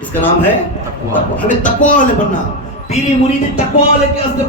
اس کا نام ہے تقوی. ہمیں تقوی والے بننا. پیری مرید تقوی والے کے اصل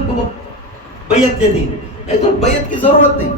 بیعت دے دی, نہیں تو بیعت کی ضرورت نہیں.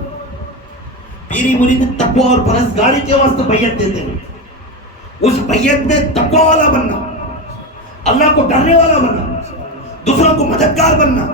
پیری مرید تقوی اور پرہیزگاری کے واسطے بیعت دیتے ہیں. اس بیعت میں تقوی والا بننا, اللہ کو ڈرنے والا بننا, دوسروں کو مددگار بننا,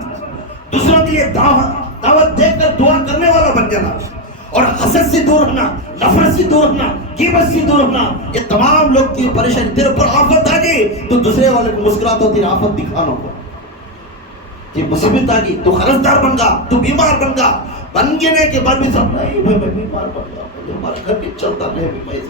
دوسروں کے لیے دعوت دے کر دعا کرنے والا بن جانا, اور حسد سے دور رہنا, نفرت سے دور رہنا, غیبت سے دور رہنا. یہ تمام لوگ کی پریشانی. تیرے پر آفت آ گئی تو دوسرے والے کو مسکراتا ہو تیری آفت دکھانا کو. یہ مصیبت آ گئی تو قرضدار بن گا, تو بیمار بن گا. بن گنے کے بعد بھی سب نہیں میں بیمار بن گیا, ہمارے گھر بھی چلتا نہیں.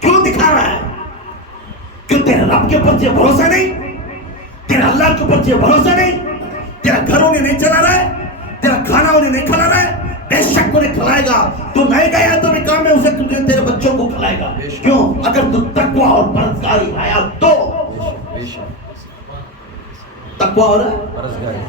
کیوں دکھا رہا ہے؟ کیوں تیرے رب کے اوپر تجھے بھروسہ نہیں؟ تیرے اللہ کے اوپر تجھے بھروسہ نہیں؟ تیرا گھر انہیں نہیں چلا رہا ہے, تیرا کھانا انہیں نہیں کھلا رہا ہے. بے شک انہیں کھلائے گا. تو نہیں گیا تو بھی کام ہے اسے تیرے بچوں کو کھلائے گا. کیوں؟ اگر تو تقوی اور پرہیزگاری آیا تو تقوی اور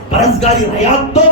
پرہیزگاری حیات تو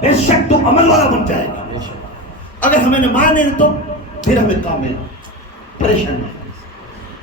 بے شک تو عمل والا بن جائے گا. اگر ہمیں نہ مانے تو پھر ہمیں کام ہے پریشان ہے.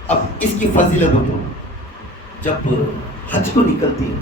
اب اس کی فضیلت ہو تو جب حج کو نکلتی ہے,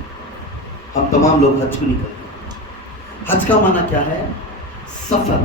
ہم تمام لوگ حج کو نکلتے ہیں. حج کا معنی کیا ہے؟ سفر.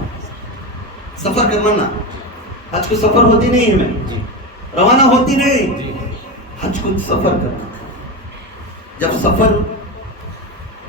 سفر کرنا نا. حج کو سفر ہوتی نہیں ہے, میں روانہ ہوتی نہیں. حج کو سفر کرنا. جب سفر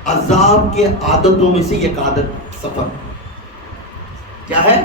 عذاب کے عادتوں میں سے ایک عادت سفر کیا ہے؟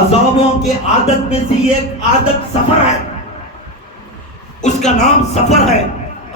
عذابوں کے عادت میں سے ایک عادت سفر ہے. اس کا نام سفر ہے.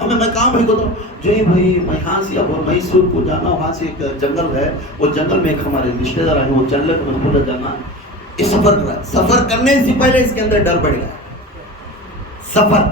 میں کام ہے کو تو جو بھائی میں یہاں سے اب میسور کو جانا, وہاں سے ایک جنگل ہے, وہ جنگل میں ایک ہمارے رشتے دار ہیں, وہ جنگل میں پورا جانا. یہ سفر کر رہا ہے. سفر کرنے سے پہلے اس کے اندر ڈر بڑھ گیا. سفر,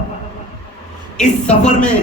اس سفر میں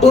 2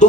2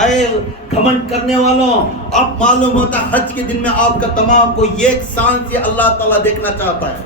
اے گھمنڈ کرنے والوں، اب معلوم ہوتا ہے حج کے دن میں آپ کا تمام کو ایک سان سے اللہ تعالیٰ دیکھنا چاہتا ہے،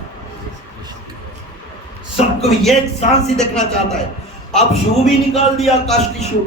سب کو ایک سان سے دیکھنا چاہتا ہے. اب شو بھی نکال دیا، کاشتی شو.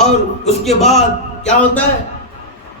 اور اس کے بعد کیا ہوتا ہے،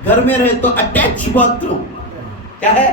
گھر میں رہے تو اٹیچ باتھ روم. کیا ہے؟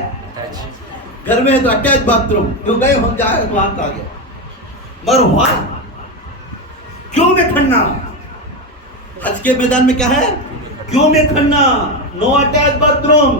گھر میں ہے تو اٹیچ باتھ روم. کیوں گئے ہم جائے وہاں کا گیا، مگر وہاں کیوں میں کھڑنا؟ حج کے میدان میں کیا ہے؟ کیوں میں کھڑنا؟ نو اٹیچ باتھ روم.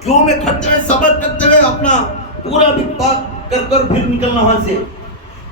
کیوں میں کھڑتے ہوئے صبر کرتے ہوئے اپنا پورا بھی پاک کر کر پھر نکلنا وہاں سے.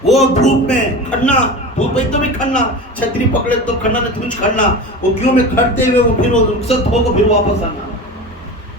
وہ دھوپ میں کھڑنا، دھوپ میں تو بھی کھڑنا، چھتری پکڑے تو کھڑنا نہیں تجھ کھڑنا. وہ کیوں میں کھڑتے ہوئے وہ پھر وہ رخصت ہو کو پھر واپس آنا.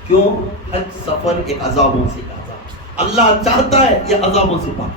کیوں؟ حج سفر ایک عذابوں سے عذاب، اللہ چاہتا ہے یہ عذابوں سے پاک.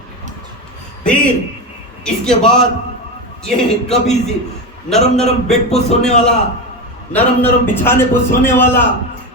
پھر اس کے بعد یہ کبھی نرم نرم بیڈ پر سونے والا، نرم نرم بچھانے پر سونے والا،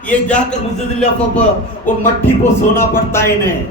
یہ جا کر مزدلفہ پر وہ مٹی پر سونا پڑتا ہے انہیں.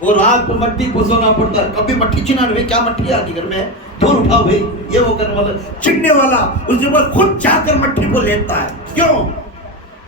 وہ رات کو مٹی کو سونا پڑتا ہے. کبھی مٹی چنانے میں کیا مٹی آتی گھر میں، دھول اٹھاؤ بھائی، یہ وہ کرنے والا چننے والا اس کے بعد خود جا کر مٹی کو لیتا ہے. کیوں؟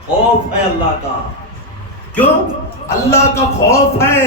خوف ہے اللہ کا. کیوں؟ اللہ کا خوف ہے.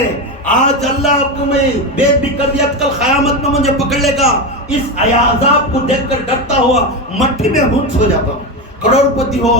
آج اللہ کو میں بے بھی کر دیا، کل قیامت میں مجھے پکڑ لے گا. اس عذاب کو دیکھ کر ڈرتا ہوا مٹی میں ہنس ہو جاتا ہوں. کروڑ پتی ہو،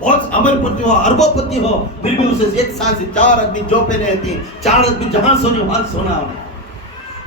بہت امر پتی ہو، اربوں پتی ہو، پھر بھی اسے ایک ساتھ سے 4 آدمی جو پہ رہتے ہیں، 4 آدمی جہاں سونے وہاں سونا.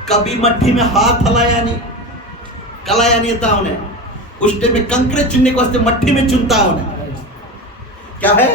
کبھی مٹی میں ہاتھ ہلایا نہیں، کلایا نہیں تھا انہیں. اس ٹائم میں کنکرے چننے کو واسطے مٹی میں چنتا ہے انہیں. کیا ہے؟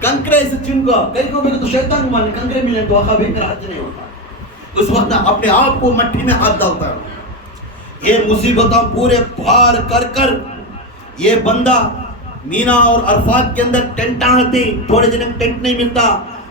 کنکرے سے چن کو. کئی کو میرے تو شیطان کو مانے کنکرے ملے تو آخا بہتر ہاتھ نہیں ہوتا. اس وقت اپنے آپ کو مٹی میں ہاتھ ڈالتا ہے. یہ مصیبتوں پورے پار کر کر یہ بندہ مینا اور عرفات کے اندر ٹینٹاں ہوتی، تھوڑے دن میں ٹینٹ نہیں ملتا.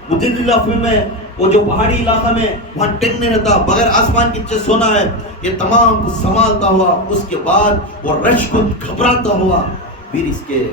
مزدلفہ میں وہ جو پہاڑی علاقہ میں وہاں ٹینٹ نہیں رہتا، بغیر آسمان کی چیز سونا ہے. یہ تمام کچھ سنبھالتا ہوا اس کے بعد وہ رش کو گھبراتا ہوا پھر اس کے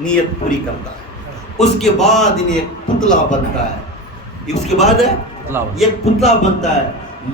نیت پوری کرتا ہے. اس کے بعد انہیں ایک پتلا بنتا ہے. اس کے بعد یہ پتلا بنتا ہے.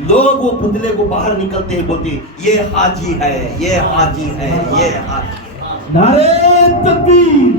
لوگ وہ پتلے کو باہر نکلتے ہیں، بولتے ہیں یہ حاجی ہے، یہ حاجی ہے، یہ حاجی ہے. نعرہ تکبیر،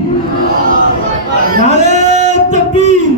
نعرہ تکبیر،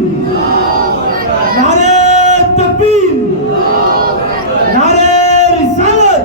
نعرہ تکبیر، نعرہ رسالت،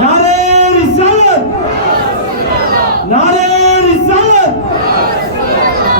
نعرہ رسالت، نعرہ رسالت،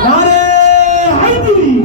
نعرہ حیدری،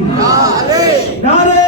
نعرہ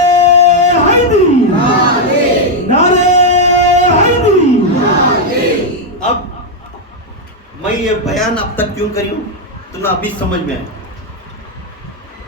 حیدری، نعرہ حیدری. اب میں یہ بیان اب تک کیوں کری ہوں تمہیں ابھی سمجھ میں آئے.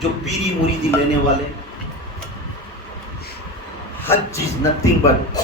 جو پیری مریدی لینے والے، حج از نتھنگ بٹ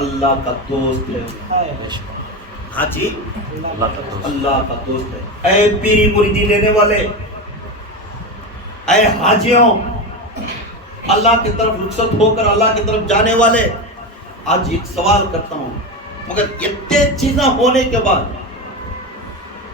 اللہ کا دوست ہے. ہاں جی، اللہ کا دوست ہے. اے پیری مریدی لینے والے، اے حاجیوں، اللہ کی طرف رخصت ہو کر اللہ کی طرف جانے والے، آج ایک سوال کرتا ہوں. مگر اتنے چیزیں ہونے کے بعد،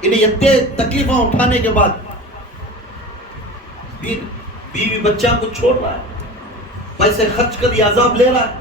انہیں اتنے تکلیفیں اٹھانے کے بعد بیوی بچہ کو چھوڑ رہا ہے، پیسے خرچ کر یہ عذاب لے رہا ہے،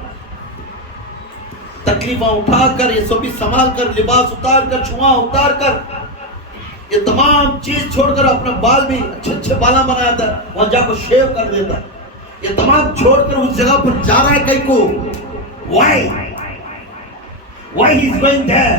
تکلیفیں اٹھا کر یہ سبھی سنبھال کر، لباس اتار کر، چھواں اتار کر، یہ تمام چیز چھوڑ کر اپنا بال بھی اچھے اچھے بالا بنایا تھا، وہاں جا کو شیو کر دیتا ہے. یہ تمام چھوڑ کر اس جگہ پر جا رہا ہے. کئی کو why he is going there?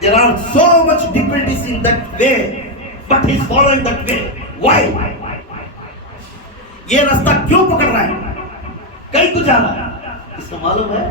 There are so much difficulties in that way, but he is following that way. Why? یہ راستہ کیوں پکڑ رہا ہے؟ کہیں کو جا رہا ہے. اس کا معلوم ہے،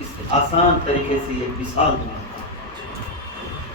اس آسان طریقے سے ایک مثال دوں.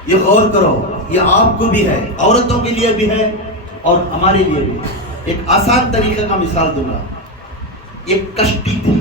یہ غور کرو، یہ آپ کو بھی ہے، عورتوں کے لیے بھی ہے اور ہمارے لیے بھی. ایک آسان طریقے کا مثال دوں گا. ایک کشتی تھی،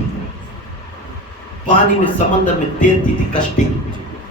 پانی میں سمندر میں تیرتی تھی. کشتی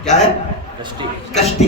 کیا ہے؟ کشتی.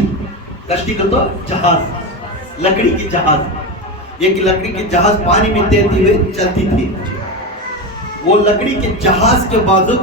کشتی کا تو جہاز، لکڑی کی جہاز. ایک لکڑی کی جہاز پانی میں تیرتی ہوئے چلتی تھی. وہ لکڑی کے جہاز کے بازو،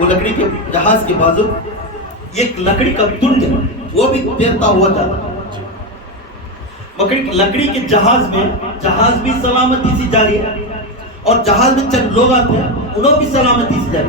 وہ لکڑی کے جہاز کے بازو ایک لکڑی کا تنڈ، وہ بھی تیرتا ہوا جاتا. لکڑی کے جہاز میں، جہاز بھی سلامتی سے جاری ہے اور جہاز میں چند لوگ آتے ہیں، انہوں بھی سلامتی سے جاری.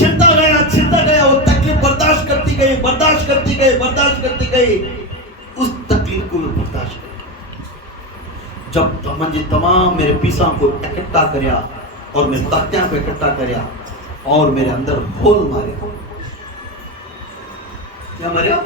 چھلتا گیا وہ تکلیف برداشت کرتی گئی اس تکلیف کو میں برداشت کر جب مجھے تمام میرے پیساں کو اکٹھا کریا اور میرے تختیاں کو اکٹھا کریا اور میرے اندر ہول ماریا کیا ماریا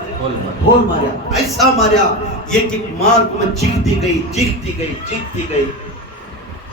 ہول ماریا ایسا ماریا یہ کہ مار کو میں چیختی گئی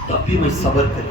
تب بھی میں صبر کری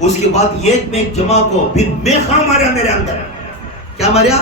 اس کے بعد ایک میں جمع کو پھر میخا ماریا میرے اندر کیا ماریا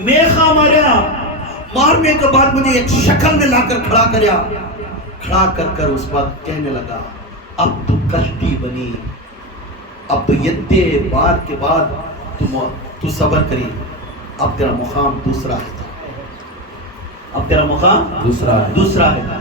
میخا ماریا مارنے کے بعد مجھے ایک شکل میں لا کر کھڑا کر اس بات کہنے لگا اب تو کشتی بنی اب تو یتے بار کے بعد تو صبر کری اب تیرا مقام دوسرا ہے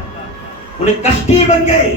انہیں کشتی بن گئی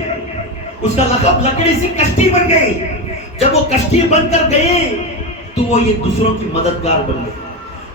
اس کا لقب لکڑی سے کشتی بن گئی جب وہ کشتی بن کر گئی تو وہ یہ دوسروں کی مددگار بن گئی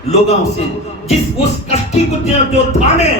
لوگاں اسے جس اس کشتی کو جو تھانے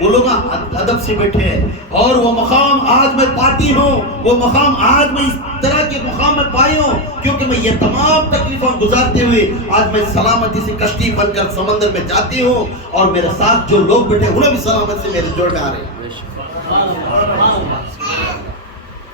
وہ لوگ ادب سے بیٹھے اور وہ مقام آج میں پاتی ہوں وہ مقام آج میں اس طرح کے مقام میں پائی ہوں کیونکہ میں یہ تمام تکلیفوں گزارتے ہوئے آج میں سلامتی سے کشتی بن کر سمندر میں جاتی ہوں اور میرے ساتھ جو لوگ بیٹھے انہیں بھی سلامت سے میرے جوڑ میں آ رہے ہیں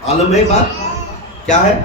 عالم ہے بات کیا ہے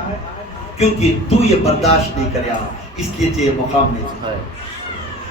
کیونکہ تو یہ برداشت نہیں کریا اس لیے یہ مقام نہیں ہے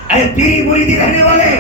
اے پیری مریدی رہنے والے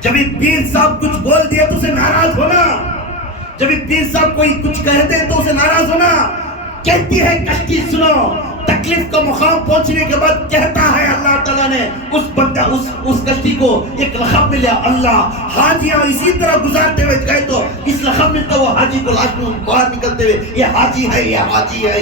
جب یہ پیر صاحب کچھ بول دیا تو اسے ناراض ہونا جب یہ پیر صاحب کوئی کچھ کہہ دے تو اسے ناراض ہونا کہتی ہے کشتی سنو تکلیف کا مقام پہنچنے کے بعد کہتا ہے اللہ تعالیٰ نے اس بندہ اس کشتی کو ایک لقب ملیا اللہ حاجیاں اسی طرح گزارتے ہوئے گئے تو اس لقب ملتا وہ حاجی کو لاش میں باہر نکلتے ہوئے یہ حاجی ہے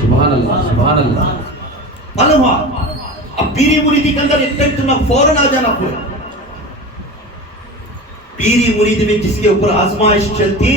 سبحان اللہ معلوم ہوا اب پیری مریدی کے اندر ایک ٹائم تمہیں فوراً آ جانا پڑے پیری مرید میں جس کے اوپر آزمائش چلتی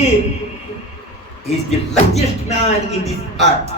he is the luckiest man in this earth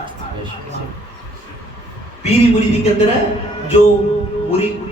پیری مریدی کے اندر ہے جو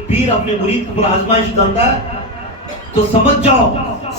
پیر اپنے مرید کے اوپر آزمائش ڈالتا ہے تو سمجھ جاؤ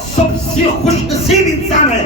سب سے خوش نصیب انسان ہے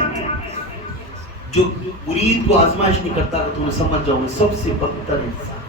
جو مرید کو آزمائش نہیں کرتا تو تمہیں سمجھ جاؤ سب سے بدتر انسان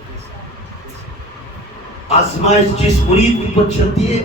آزمائش جس مرید کے اوپر چلتی ہے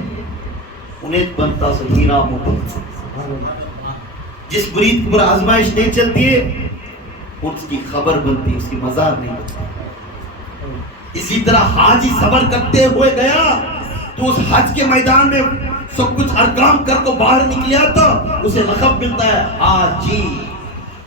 انہیں بنتا سے ہیرا موٹا جس مرید پر آزمائش نہیں چلتی ہے اس کی خبر بنتی اس کی مزار نہیں بنتی اسی طرح حاجی صبر کرتے ہوئے گیا تو اس حج کے میدان میں سب کچھ ارکام کر کو باہر نکلیا تو اسے لقب ملتا ہے حاجی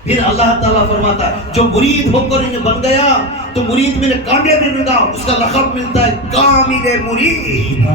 پھر اللہ تعالیٰ فرماتا ہے جو مرید ہو کر انہیں بن گیا تو مرید میں نے کامیابی ملتا اس کا لقب ملتا ہے کامل مرید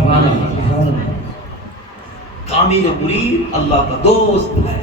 کامل مرید اللہ کا دوست ہے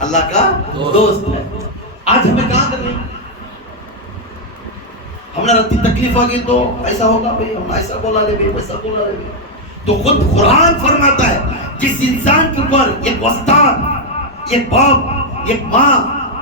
اللہ کا دوست ہے آج ہمیں کہاں کر رہے ہیں ہم نے رتی تکلیف آ گئی تو ایسا ہوگا بھئی ہم ایسا بولا لے بھئی ویسا بولا لے بھئی تو خود قرآن فرماتا ہے جس انسان کے اوپر ایک استاد ایک باپ ایک ماں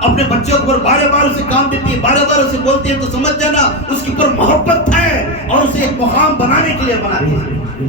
اپنے بچوں کے اوپر بار بار اسے کام دیتی ہے بار بار اسے بولتی ہے تو سمجھ جانا اس کے اوپر محبت ہے اور اسے ایک مقام بنانے کے لیے بناتی ہے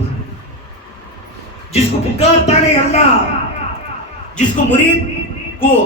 جس کو پکارتا نہیں اللہ جس کو مرید کو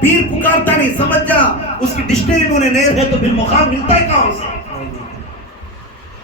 پیر پکارتا نہیں سمجھ جا اس کی ڈکشنری میں انہیں نہیں رہے تو پھر مقام ملتا ہے کہاں اسے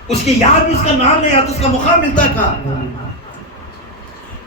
اس کی یاد میں اس کا نام نہیں آتا اس کا مقام ملتا ہے کہاں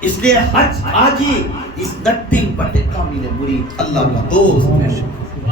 اس لیے حج حاجی is nothing but a کامل مرید اللہ کا دوست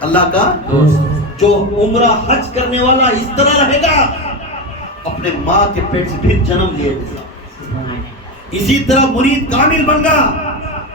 اللہ کا دوست جو عمرہ حج کرنے والا اس طرح رہے گا اپنے ماں کے پیٹ سے پھر جنم لیے اسی طرح مرید کامل بن گا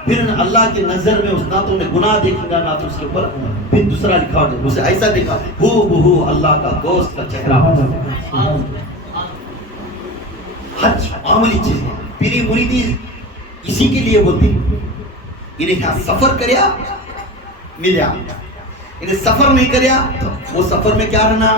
پھر اللہ کی نظر میں اس نہ تو انہیں گناہ دیکھے گا نہ تو اس کے اوپر پھر دوسرا لکھا ہوگا اسے ایسا دیکھا ہو بہو اللہ کا دوست کا چہرہ حج معمولی چیز ہے پیری مریدی اسی کے لیے بولتی انہیں کیا سفر کریا ملیا انہیں سفر نہیں کریا وہ سفر میں کیا رہنا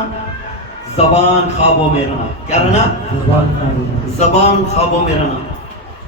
زبان خوابوں میں رہنا کیا رہنا زبان خوابوں میں رہنا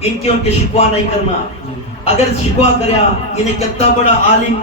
ان کے شکوا نہیں کرنا اگر شکوا کریا انہیں کتنا بڑا عالم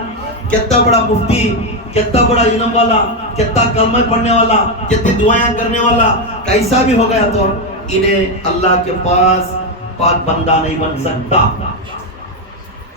کتنا بڑا مفتی کتنا بڑا علم والا کتنا کلمہ پڑھنے والا کتنی دعائیں کرنے والا کیسا بھی ہو گیا تو انہیں اللہ کے پاس پاک بندہ نہیں بن سکتا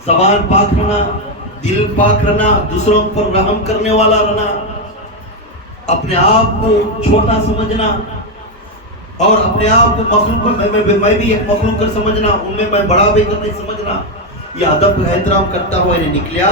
زبان پاک رہنا دل پاک رہنا دوسروں پر رحم کرنے والا رہنا اپنے آپ کو چھوٹا سمجھنا اور اپنے آپ کو مخلوق میں بھی ایک مخلوق کر سمجھنا، ان میں بڑا بھی کر نہیں سمجھنا، یہ ادب کا احترام کرتا ہوا انہیں نکلیا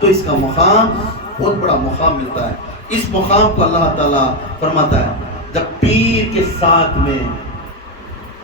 تو اس کا مقام بہت بڑا مقام ملتا ہے۔ اس مقام کو اللہ تعالیٰ فرماتا ہے جب پیر کے ساتھ میں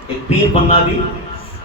ایک پیر بننا بھی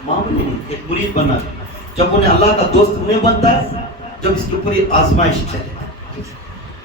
معمولی نہیں، ایک مرید بننا بھی، جب انہیں اللہ کا دوست انہیں بنتا ہے جب اس کے اوپر یہ آزمائش چلے،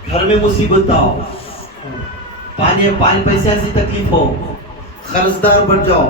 گھر میں مصیبت ہو، پانی پیسے ایسی تکلیف ہو، قرضدار بن جاؤ،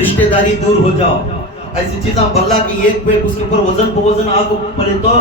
رشتہ داری دور ہو جاؤ، ایسی چیزاں بلّہ کی ایک پہ اس کے اوپر وزن پہ وزن آ کو پڑے تو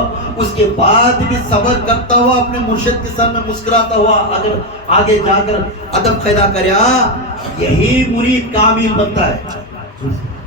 اس کے بعد بھی صبر کرتا ہوا اپنے مرشد کے سامنے مسکراتا ہوا اگر آگے جا کر ادب پیدا کریا، یہی مرید کامل بنتا ہے۔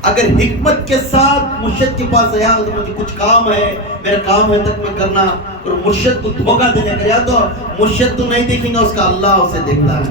اگر حکمت کے ساتھ مرشد کے پاس آیا تو مجھے کچھ کام ہے، میرا کام ہے تک میں کرنا، اور مرشد کو دھوکہ دینے کریا تو مرشد تو نہیں دیکھیں گا، اس کا اللہ اسے دیکھتا ہے۔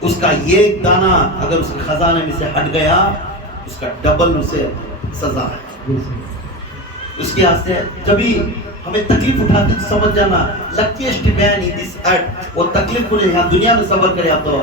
اس کا ایک دانہ اگر اس کے خزانے میں سے ہٹ گیا اس کا ڈبل اسے سزا ہے۔ اس کے واسطے جبھی ہمیں تکلیف اٹھاتے تو سمجھ جانا luckiest man in this earth، وہ تکلیف کو یہاں دنیا میں صبر کرے تو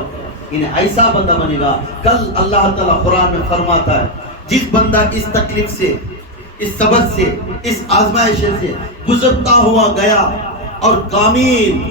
انہیں ایسا بندہ بنے گا۔ کل اللہ تعالیٰ قرآن میں فرماتا ہے جس بندہ اس تکلیف سے، اس صبر سے، اس آزمائش سے گزرتا ہوا گیا اور کامل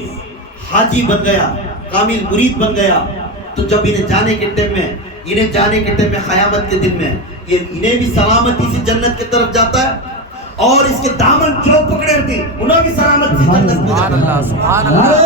حاجی بن گیا، کامل مرید بن گیا، تو جب انہیں جانے کے ٹائم میں قیامت کے دن میں یہ انہیں بھی سلامتی سے جنت کی طرف جاتا ہے، اور اس کے دامن جو پکڑے ہوتے انہیں بھی سلامتی سے جنت میں جاتا ہے۔ سبحان نعرہ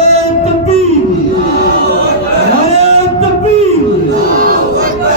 تکبیر، نعرہ تکبیر،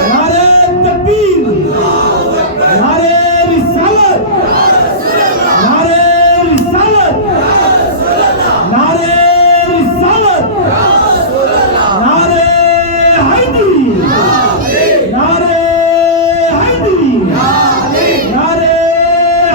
نعرہ تکبیر، نعرہ رسالت، نعرہ رسالت، نعرہ رسالت، نعرہ حیدری، نعرہ حیدری، نعرہ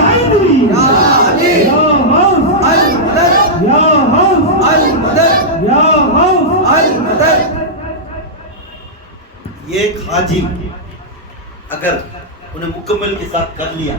حیدری، یا غوث، یا غوث، یا غوث۔ یہ ایک حاجی اگر انہیں مکمل کے ساتھ کر لیا،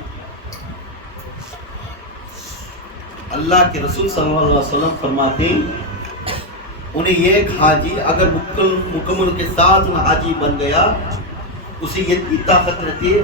اللہ کے رسول صلی اللہ علیہ وسلم فرماتے ہیں انہیں یہ ایک حاجی اگر مکمل کے ساتھ انہیں حاجی بن گیا، اسے یہ طاقت رہتی ہے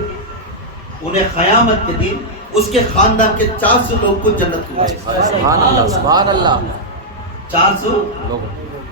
انہیں قیامت کے دن اس کے خاندان کے 400 لوگ کو جنت کو جائے۔ سبحان اللہ، سبحان اللہ۔ 400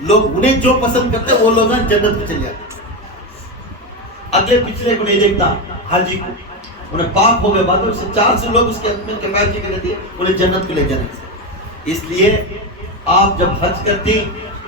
لوگ انہیں جو پسند کرتے وہ لوگ جنت کو چلے جاتے، اگلے پچھلے کو نہیں دیکھتا، حاجی کو انہیں پاک ہو گئے بعد سے 400 لوگ اس کے میں کفایت کر دیے انہیں جنت کو لے جانے سے۔ اس لیے آپ جب حج کرتے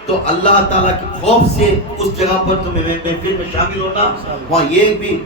تو اللہ تعالیٰ کے خوف سے اس جگہ پر تمہیں محفل میں شامل ہونا، وہاں یہ بھی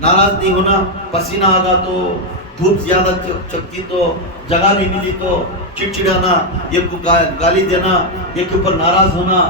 ناراض نہیں ہونا، پسینہ آگا تو دھوپ زیادہ چکتی تو جگہ نہیں ملی تو چڑچڑانا، یہ کو گالی دینا، یہ کے اوپر ناراض ہونا،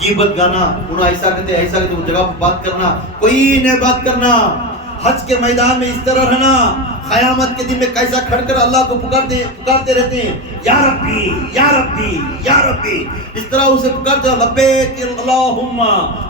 غیبت گانا، انہوں ایسا کہتے وہ جگہ پر بات کرنا، کوئی نہیں بات کرنا۔ حج کے میدان میں اس طرح رہنا، قیامت کے دن میں کیسا کھڑ کر اللہ کو پکارتے رہتے ہیں، یا ربی یا ربی یا ربی، اس طرح اسے پکارتے ہیں، لبیک اللہم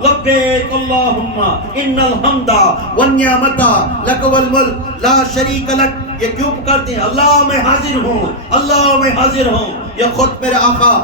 لبیک اللہم ان الحمد والنعمت لک والملک لا شریک لک۔ یہ کیوں پکارتے ہیں؟ اللہ میں حاضر ہوں، اللہ میں حاضر ہوں۔ یہ خود میرے آقا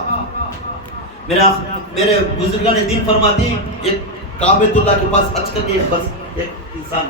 میرے بزرگان دین فرماتے ہیں، ایک کعبۃ اللہ کے پاس حج کر کے ایک انسان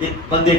ایک بندے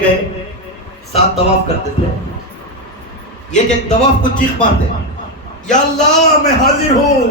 گئے 7 طواف کرتے تھے، ایک طواف کو چیخ مارتے، یا اللہ میں حاضر ہوں،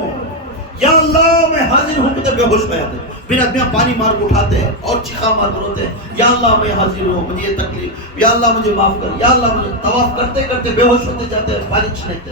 یا اللہ میں حاضر ہوں، کہتے بے ہوش ہو جاتے، پھر آدمیاں پانی مار کو اٹھاتے ہیں اور چیخا مار کر ہوتے ہیں، یا اللہ میں حاضر ہوں، مجھے یہ تکلیف، یا اللہ مجھے معاف کر، یا اللہ مجھے۔ طواف کرتے کرتے بے ہوش ہوتے جاتے ہیں، پانی چھینکتے،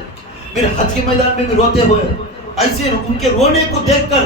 پھر حج کے میدان میں بھی روتے ہوئے، ایسے ان کے رونے کو دیکھ کر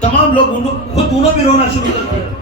تمام لوگ خود انہوں بھی رونا شروع کرتے ہیں۔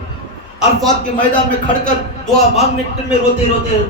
عرفات کے میدان میں کھڑ کر دعا مانگنے میں روتے روتے،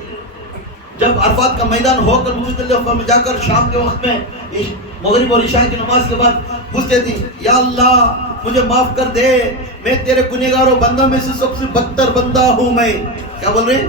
جب عرفات کا میدان ہو کر مزدلفہ میں جا کر شام کے وقت میں مغرب اور عشاء کی نماز کے بعد پوچھتے تھے، یا اللہ مجھے معاف کر دے، میں تیرے گنہگاروں بندوں میں سے سب سے بدتر بندہ ہوں۔ میں کیا بول رہے ہیں؟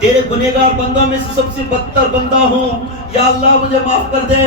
تیرے گنہگار بندوں میں سے سب سے بدتر بندہ ہوں، یا اللہ مجھے معاف کر دے،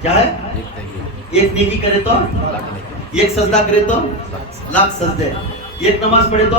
کیا ہے؟ ایک نیکی کرے تو ایک سجدہ کرے تو لاکھ سجدے، ایک نماز پڑھے تو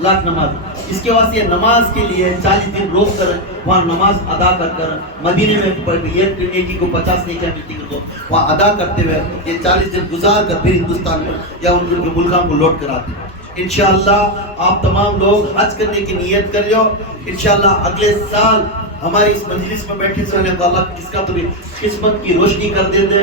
لاکھ نماز۔ اس کے واسطے نماز کے لیے 40 دن روک کر وہاں نماز ادا کر مدینے میں ایک نیکی کو 50 نیکیاں ملتی کو وہاں ادا کرتے ہوئے یہ 40 دن گزار کر پھر ہندوستان میں یا ان کے ملکوں کو لوٹ کر آتے ہیں۔ انشاءاللہ آپ تمام لوگ حج کرنے کی نیت کر لو۔ انشاءاللہ اگلے سال ہماری اس مجلس میں بیٹھے سے تو اللہ کس کا تو بھی قسمت کی روشنی کر دے دے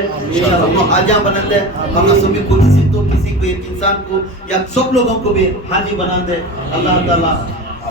انشاءاللہ ہم حاجہ بنا دے، ہم سبھی کو کسی کو ایک انسان کو یا سب لوگوں کو بھی حاجی بنا دے۔ اللہ تعالیٰ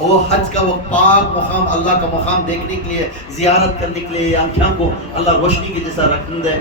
وہ حج کا وہ پاک مقام اللہ کا مقام دیکھنے کے لیے زیارت کرنے کے لیے آنکھوں کو اللہ روشنی کے جیسا رکھ دے۔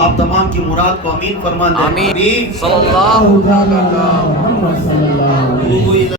آپ تمام کی مراد کو آمین فرما دے۔ آمین صلی اللہ محمد صلی اللہ علیہ وسلم۔